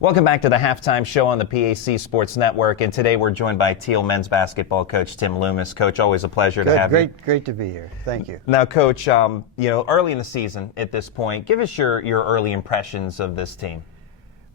Welcome back to the Halftime Show on the PAC Sports Network, and today we're joined by Thiel men's basketball coach Tim Loomis. Coach, always a pleasure to have you. Great to be here. Thank you. Now, Coach, early in the season at this point, give us your early impressions of this team.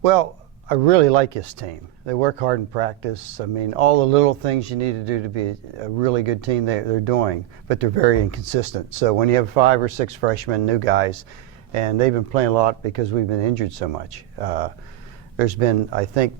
Well, I really like this team. They work hard in practice. I mean, all the little things you need to do to be a really good team, they're doing, but they're very inconsistent. So when you have 5 or 6 freshmen, new guys, and they've been playing a lot because we've been injured so much. There's been, I think,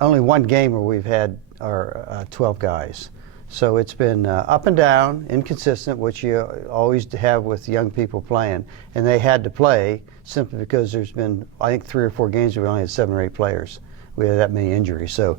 only one game where we've had our 12 guys. So it's been up and down, inconsistent, which you always have with young people playing. And they had to play simply because there's been, I think, 3 or 4 games where we only had 7 or 8 players. We had that many injuries. So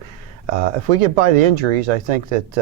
if we get by the injuries, I think that,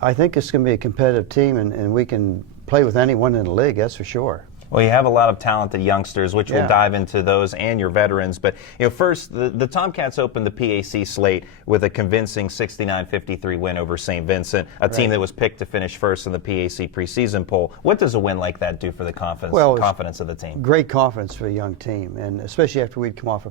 I think it's going to be a competitive team, and we can play with anyone in the league, that's for sure. Well, you have a lot of talented youngsters, which we'll dive into those and your veterans. But first, the Tomcats opened the PAC slate with a convincing 69-53 win over St. Vincent, a team that was picked to finish first in the PAC preseason poll. What does a win like that do for the confidence of the team? Great confidence for a young team, and especially after we'd come off a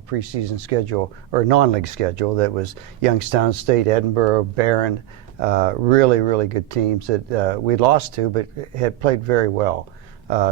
preseason schedule or a non-league schedule that was Youngstown State, Edinburgh, Barron, really good teams that we'd lost to, but had played very well.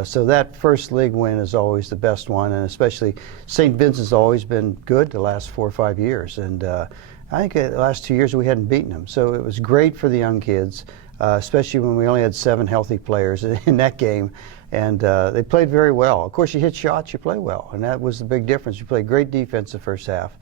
So that first league win is always the best one, and especially St. Vincent's always been good the last 4 or 5 years, and I think the last 2 years we hadn't beaten them. So it was great for the young kids, especially when we only had 7 healthy players in that game, and they played very well. Of course, you hit shots, you play well, and that was the big difference. You played great defense the first half,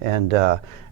and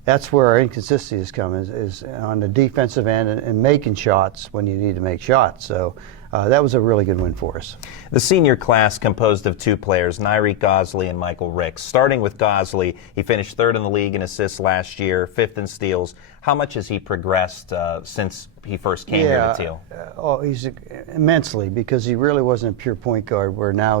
that's where our inconsistency has come, is on the defensive end and making shots when you need to make shots. So that was a really good win for us. The senior class composed of 2 players, Nyreek Gosley and Michael Ricks. Starting with Gosley, he finished 3rd in the league in assists last year, 5th in steals. How much has he progressed since he first came here to Thiel? He's immensely, because he really wasn't a pure point guard where now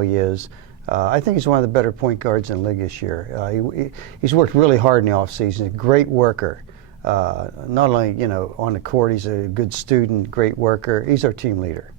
he is. I think he's one of the better point guards in the league this year. He's worked really hard in the offseason, a great worker. Not only on the court, he's a good student, great worker. He's our team leader.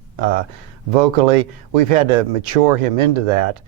Vocally, we've had to mature him into that.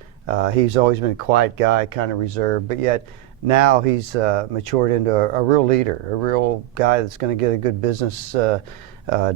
He's always been a quiet guy, kind of reserved, but yet now he's matured into a real leader, a real guy that's going to get a good business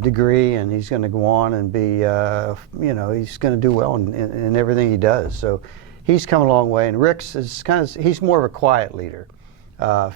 degree, and he's going to go on and be, he's going to do well in everything he does. So he's come a long way, and Ricks is he's more of a quiet leader.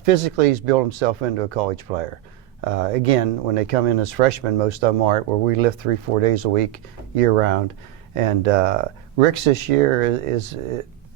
Physically, he's built himself into a college player. Again, when they come in as freshmen, most of them aren't, where we lift 3-4 days a week, year-round. And Ricks this year is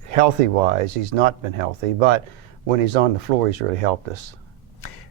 healthy-wise. He's not been healthy, but when he's on the floor, he's really helped us.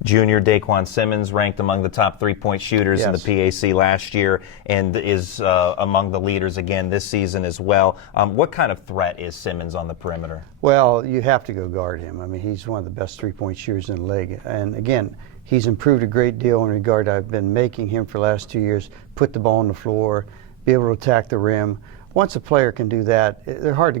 Junior Daquan Simmons ranked among the top 3-point shooters in the PAC last year, and is among the leaders again this season as well. What kind of threat is Simmons on the perimeter? Well, you have to go guard him. I mean, he's one of the best 3-point shooters in the league. And again, he's improved a great deal in regard. I've been making him for the last 2 years put the ball on the floor, be able to attack the rim. Once a player can do that, they're hard to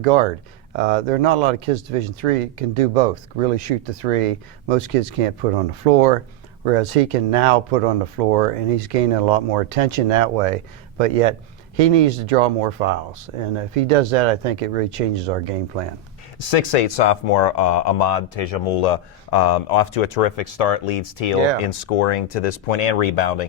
guard. There are not a lot of kids Division III can do both, really shoot the 3. Most kids can't put it on the floor, whereas he can now put it on the floor, and he's gaining a lot more attention that way. But yet, he needs to draw more fouls. And if he does that, I think it really changes our game plan. 6'8" sophomore Ahmad Tejamula, off to a terrific start, leads Thiel in scoring to this point and rebounding.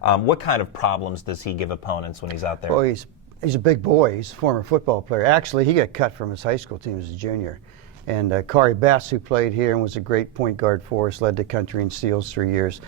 What kind of problems does he give opponents when he's out there? Well, he's a big boy. He's a former football player. Actually, he got cut from his high school team as a junior. And Kari Bass, who played here and was a great point guard for us, led the country in steals 3 years,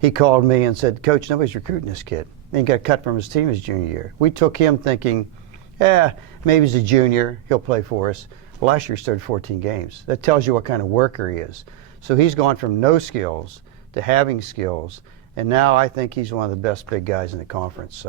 he called me and said, "Coach, nobody's recruiting this kid." And he got cut from his team his junior year. We took him thinking, maybe he's a junior, he'll play for us. Well, last year he started 14 games. That tells you what kind of worker he is. So he's gone from no skills to having skills. And now I think he's one of the best big guys in the conference.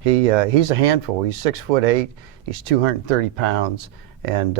He's a handful. He's 6'8". He's 230 pounds, and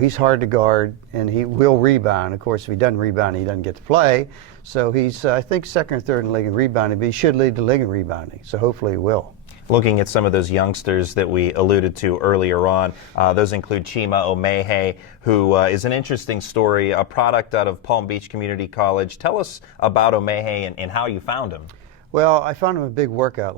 he's hard to guard, and he will rebound. Of course, if he doesn't rebound, he doesn't get to play. So he's, I think, 2nd or 3rd in the league in rebounding, but he should lead the league in rebounding. So hopefully he will. Looking at some of those youngsters that we alluded to earlier on, those include Chima Omehe, who is an interesting story, a product out of Palm Beach Community College. Tell us about Omehe and how you found him. Well, I found him a big workout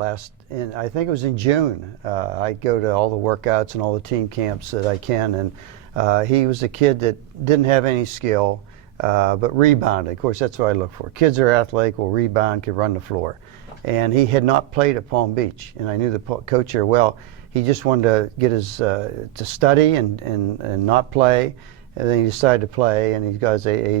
I think it was in June. I go to all the workouts and all the team camps that I can, and he was a kid that didn't have any skill. but rebounding, of course, that's what I look for. Kids are athletic, will rebound, can run the floor. And he had not played at Palm Beach, and I knew the coach here well. He just wanted to get his to study and not play, and then he decided to play, and he got his AA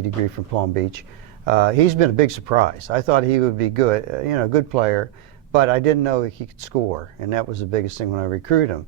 degree from Palm Beach. He's been a big surprise. I thought he would be good, a good player, but I didn't know he could score, and that was the biggest thing when I recruited him.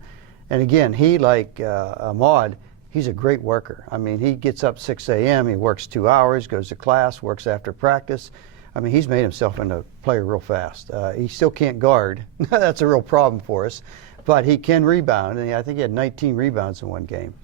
And again, he, like Ahmad, he's a great worker. I mean, he gets up 6 a.m., he works 2 hours, goes to class, works after practice. I mean, he's made himself into a player real fast. He still can't guard. That's a real problem for us. But he can rebound, and I think he had 19 rebounds in one game.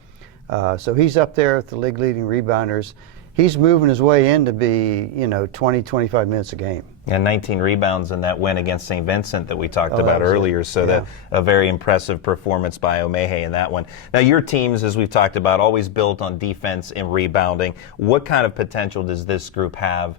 So he's up there with the league leading rebounders. He's moving his way in to be, 20, 25 minutes a game. And 19 rebounds in that win against St. Vincent that we talked about earlier. So yeah. a very impressive performance by Omehe in that one. Now, your teams, as we've talked about, always built on defense and rebounding. What kind of potential does this group have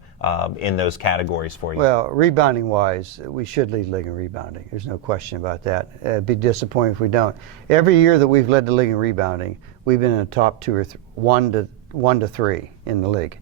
in those categories for you? Well, rebounding-wise, we should lead the league in rebounding. There's no question about that. It'd be disappointing if we don't. Every year that we've led the league in rebounding, we've been in the top 2 or 1 to 3 in the league.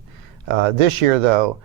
This year, though,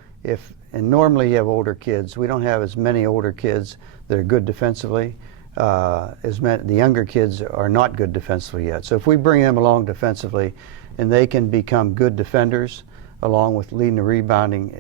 and normally you have older kids. We don't have as many older kids that are good defensively. The younger kids are not good defensively yet. So if we bring them along defensively, and they can become good defenders, along with leading the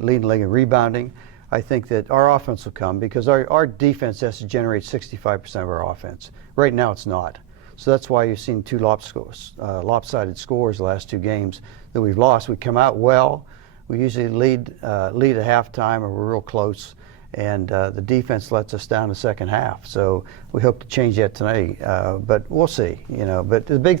league in rebounding, I think that our offense will come, because our defense has to generate 65% of our offense. Right now, it's not. So that's why you've seen 2 lopsided scores the last 2 games that we've lost. We come out well. We usually lead at halftime, or we're real close, and the defense lets us down the second half. So we hope to change that tonight, but we'll see. But the big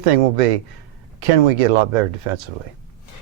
thing will be, can we get a lot better defensively?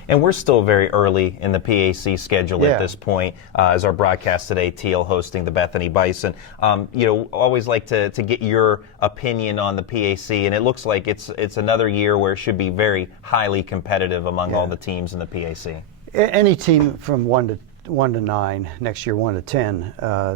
And we're still very early in the PAC schedule at this point. As our broadcast today, Thiel hosting the Bethany Bison. Always like to get your opinion on the PAC, and it looks like it's another year where it should be very highly competitive among all the teams in the PAC. Any team from 1 to 9, next year 1 to 10.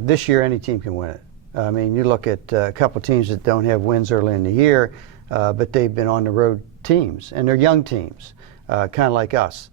This year, any team can win it. I mean, you look at a couple teams that don't have wins early in the year, but they've been on the road teams, and they're young teams, kind of like us.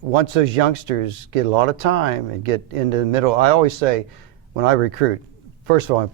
Once those youngsters get a lot of time and get into the middle, I always say, when I recruit, first of all, I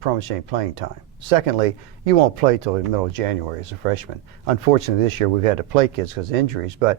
promise you ain't playing time. Secondly, you won't play till the middle of January as a freshman. Unfortunately, this year we've had to play kids because of injuries, but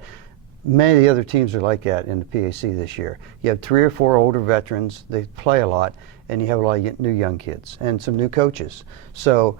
many of the other teams are like that in the PAC this year. You have 3 or 4 older veterans, they play a lot, and you have a lot of new young kids and some new coaches. So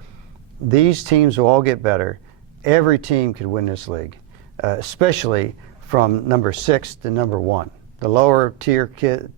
these teams will all get better. Every team could win this league, especially from number 6 to number 1. The lower tier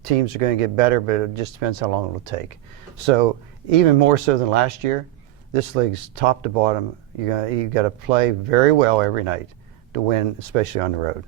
teams are going to get better, but it just depends how long it'll take. So even more so than last year, this league's top to bottom. You've got to play very well every night to win, especially on the road.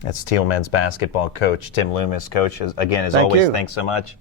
That's Thiel men's basketball coach Tim Loomis. Coach, again, as always, thanks so much.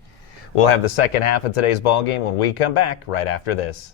We'll have the second half of today's ball game when we come back right after this.